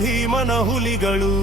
ಭೀಮನ ಹುಲಿಗಳು.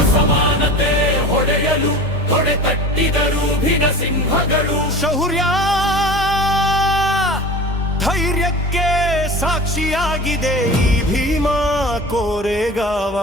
ಅಸಮಾನತೆ ಹೊಡೆಯಲು ತೊಡೆ ತಟ್ಟಿದರು ಭಿನ್ನ ಸಿಂಹಗಳು. ಶೌರ್ಯ ಧೈರ್ಯಕ್ಕೆ ಸಾಕ್ಷಿಯಾಗಿದೆ ಈ ಭೀಮಾ ಕೋರೆಗಾವ.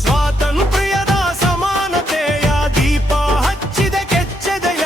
ಸ್ವಾತಂತ್ರ್ಯದ ಸಮಾನತೆಯ ದೀಪ ಹಚ್ಚಿದ ಕೆಚ್ಚೆದೆಯ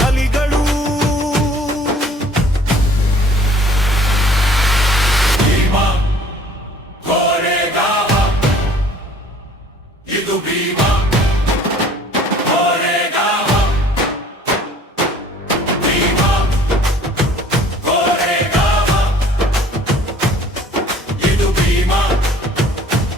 ಕಲಿಗಳು. ಭೀಮಾ ಕೋರೆಗಾವ, ಇದು ಭೀಮಾ ಕೋರೆಗಾವ. ಭೀಮಾ ಕೋರೆಗಾವ, ಇದು ಭೀಮಾ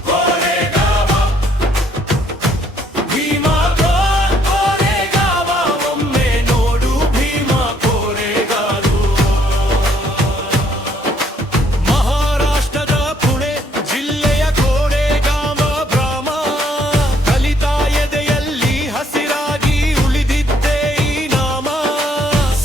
ಕೋರೆಗಾವ. ಭೀಮಾ ಕೋರೆಗಾವ, ಒಮ್ಮೆ ನೋಡು ಭೀಮಾ ಕೋರೆಗಾಲು. ಮಹಾರಾಷ್ಟ್ರದ ಪುಣೆ ಜಿಲ್ಲೆಯ ಕೋರೆಗಾವ ಗ್ರಾಮ, ಕಲಿತ ಎದೆಯಲ್ಲಿ ಹಸಿರಾಗಿ ಉಳಿದಿದ್ದೇ ಈ ನಾಮ.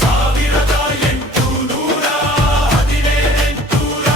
1817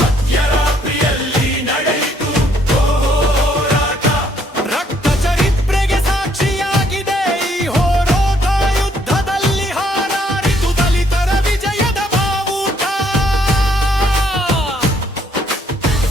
ಮಧ್ಯರಾತ್ರಿಯಲ್ಲಿ ನಡೆಯಿತು ಹೋರಾಟ. ರಕ್ತ ಚರಿತ್ರೆಗೆ ಸಾಕ್ಷಿಯಾಗಿದೆ ಈ ಹೋರಾಟ. ಯುದ್ಧದಲ್ಲಿ ಹಾರಾಡಿತು ದಲಿತರ ವಿಜಯದ ಬಾವುಟ.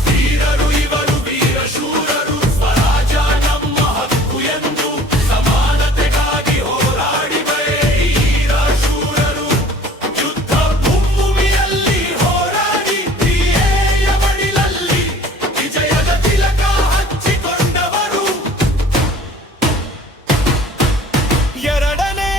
ವೀರರು ಇವರು ವೀರಶೂರರು, ಸ್ವರಾಜ ನಮ್ಮ ಹಕ್ಕು ಎಂದು ಸಮಾನತೆಗಾಗಿ ಹೋರಾಡಿವೆ ಈ ವೀರಶೂರರು. ಯುದ್ಧ ಭೂಮಿಯಲ್ಲಿ ಹೋರಾಡಿ ಧ್ಯೇಯ ಮಡಿಲಲ್ಲಿ ವಿಜಯದ ತಿಲಕ ಹಚ್ಚಿಕೊಂಡವರು. ಎರಡನೇ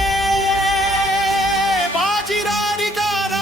ಬಾಜಿರಾಡಿಗಾರ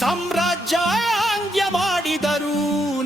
ಸಾಮ್ರಾಜ್ಯ ಅಂತ್ಯ ಮಾಡಿದರು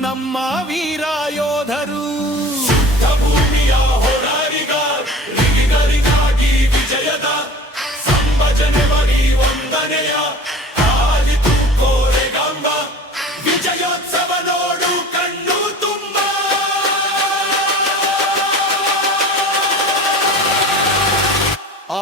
ನಮ್ಮ ವೀರ ಯೋಧರು. ಶುದ್ಧ ಭೂಮಿಯ ಹೋರಾಡಿಗರಿಗಾಗಿ ವಿಜಯದ ಸಂಭಜನೆ ಬರೀ ವಂದನೆಯ ಆಲಿತು ಕೋರೆಗಾಂಬ. ವಿಜಯೋತ್ಸವ ನೋಡು ಕಣ್ಣು ತುಂಬ.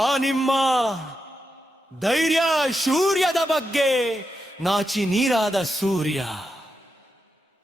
ಆ ನಿಮ್ಮ ಧೈರ್ಯ ಶೂರ್ಯದ ಬಗ್ಗೆ ನಾಚಿ ನೀರಾದ ಸೂರ್ಯ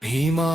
ಭೀಮಾ.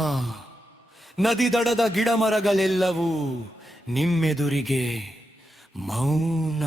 ನದಿ ದಡದ ಗಿಡಮರಗಳೆಲ್ಲವೂ ನಿಮ್ಮೆದುರಿಗೆ ಮೌನ.